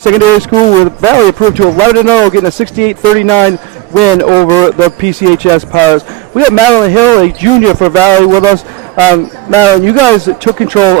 Secondary school with Valley improved to 11-0, getting a 68-39 win over the PCHS Pirates. We have Madeline Hill, a junior for Valley, with us. Madeline, you guys took control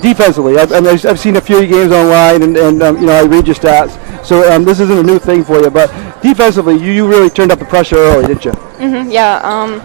defensively. I've seen a few games online, and I read your stats. So this isn't a new thing for you, but defensively, you really turned up the pressure early, didn't you? Mm-hmm, yeah.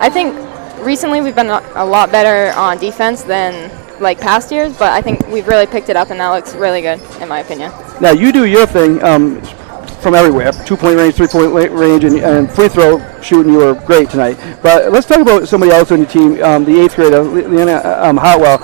I think recently we've been a lot better on defense than like past years, but I think we've really picked it up, and that looks really good, in my opinion. Now, you do your thing from everywhere, 2-point range, 3-point range, and free throw shooting. You were great tonight. But let's talk about somebody else on your team, the 8th grader, Leanna Hartwell.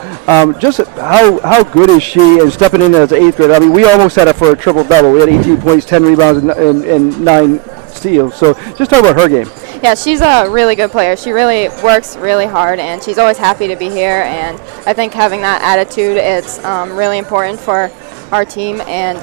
Just how good is she in stepping in as an 8th grader? I mean, we almost had her for a triple-double. We had 18 points, 10 rebounds, and 9 steals. So just talk about her game. Yeah, she's a really good player. She really works really hard, and she's always happy to be here. And I think having that attitude is really important for our team. And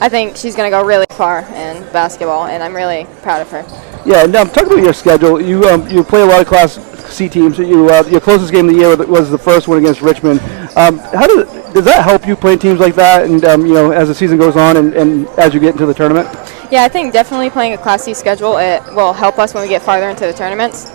I think she's going to go really far in basketball, and I'm really proud of her. Yeah, and talk about your schedule. You play a lot of Class C teams. Your closest game of the year was the first one against Richmond. How does that help you playing teams like that? And as the season goes on, and as you get into the tournament. Yeah, I think definitely playing a Class C schedule, it will help us when we get farther into the tournaments,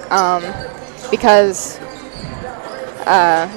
because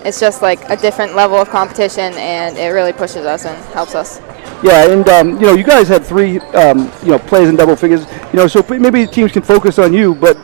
it's just like a different level of competition, and it really pushes us and helps us. Yeah, and you guys had 3 plays in double figures. So maybe teams can focus on you, but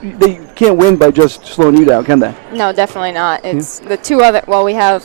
they can't win by just slowing you down, can they? No, definitely not. It's the 2 other. Well, we have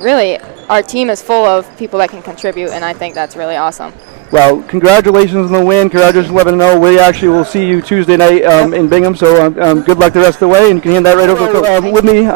really our team is full of people that can contribute, and I think that's really awesome. Well, congratulations on the win. Congratulations, 11-0. We actually will see you Tuesday night in Bingham, so good luck the rest of the way, and you can hand that right over with me.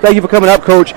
Thank you for coming up, Coach.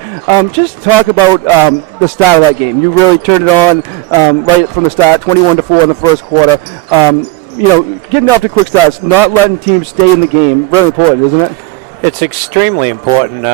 Just talk about the start of that game. You really turned it on right from the start, 21-4 in the first quarter. Getting off to quick starts, not letting teams stay in the game, really important, isn't it? It's extremely important.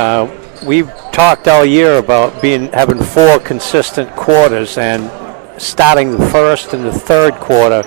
We've talked all year about having 4 consistent quarters, and starting the first and the third quarter,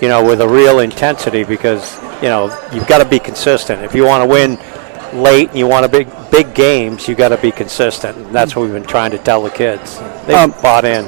with a real intensity, because, you've got to be consistent. If you want to win late and you want to big games, you've got to be consistent. And that's what we've been trying to tell the kids. They've bought in.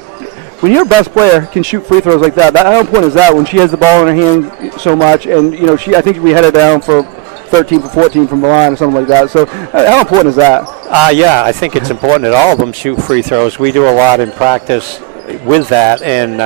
When your best player can shoot free throws like that, how important is that when she has the ball in her hand so much? And, I think we had her down for 13 for 14 from the line or something like that. So how important is that? Yeah, I think it's important that all of them shoot free throws. We do a lot in practice with that, and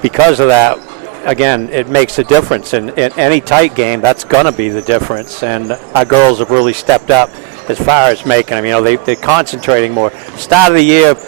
because of that, again, it makes a difference. In any tight game, that's going to be the difference. And our girls have really stepped up as far as making them. They're concentrating more. Start of the year,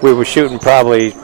we were shooting probably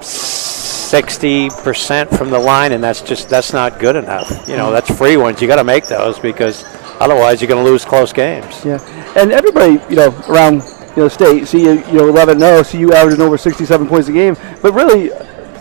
60% from the line, and that's not good enough. That's free ones. You got to make those, because otherwise you're going to lose close games. Yeah, and everybody, around state, see you, 11-0, see you averaging over 67 points a game. But really,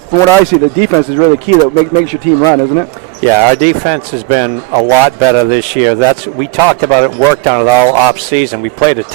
from what I see, the defense is really key that makes your team run, isn't it? Yeah, our defense has been a lot better this year. We talked about it, worked on it all off season. We played a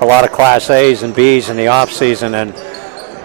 lot of Class A's and B's in the off season, and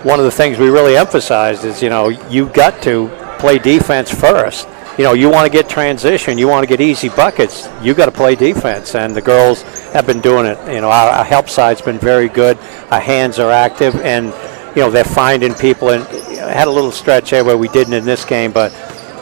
one of the things we really emphasized is, you've got to play defense first. You want to get transition, you want to get easy buckets, you got to play defense, and the girls have been doing it. Our help side's been very good. Our hands are active, and they're finding people. And I had a little stretch there where we didn't in this game, but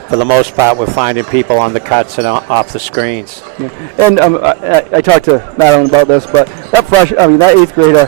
for the most part, we're finding people on the cuts and off the screens. Yeah. And I talked to Madeline about this, but that 8th grader,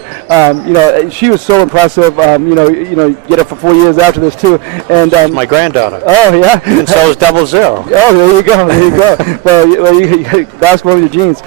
she was so impressive. Get her for 4 years after this too. And my granddaughter. Oh yeah. And so is 00. Oh, there you go. There you go. Well, you basketball in your jeans.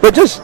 But just.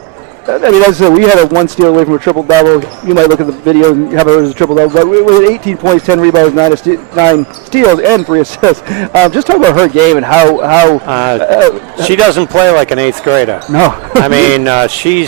As I said, we had a 1 steal away from a triple-double. You might look at the video and have it as a triple-double. But we had 18 points, 10 rebounds, 9 steals, and 3 assists. Just talk about her game and how she doesn't play like an 8th grader. No. I mean, she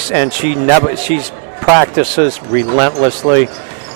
practices relentlessly.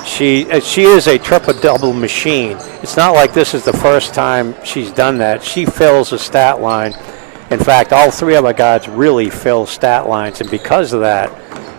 She is a triple-double machine. It's not like this is the first time she's done that. She fills a stat line. In fact, all 3 of our guards really fill stat lines, and because of that,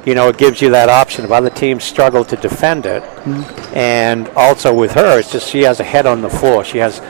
it gives you that option if other teams struggle to defend it. Mm-hmm. And also with her, it's just she has a head on the floor. She has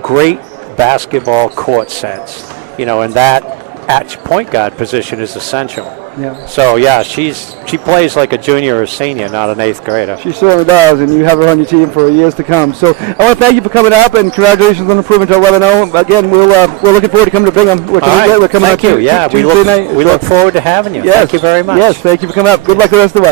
great basketball court sense, and that at point guard position is essential. Yeah. So yeah, she plays like a junior or senior, not an 8th grader. She certainly does, and you have her on your team for years to come. So I want to thank you for coming up, and congratulations on improving to 11-0. Again, we're looking forward to coming to Bingham. We're coming Thank up you. Yeah, Tuesday night. we look forward to having you. Yes. Thank you very much. Yes, thank you for coming up. Good luck the rest of the way.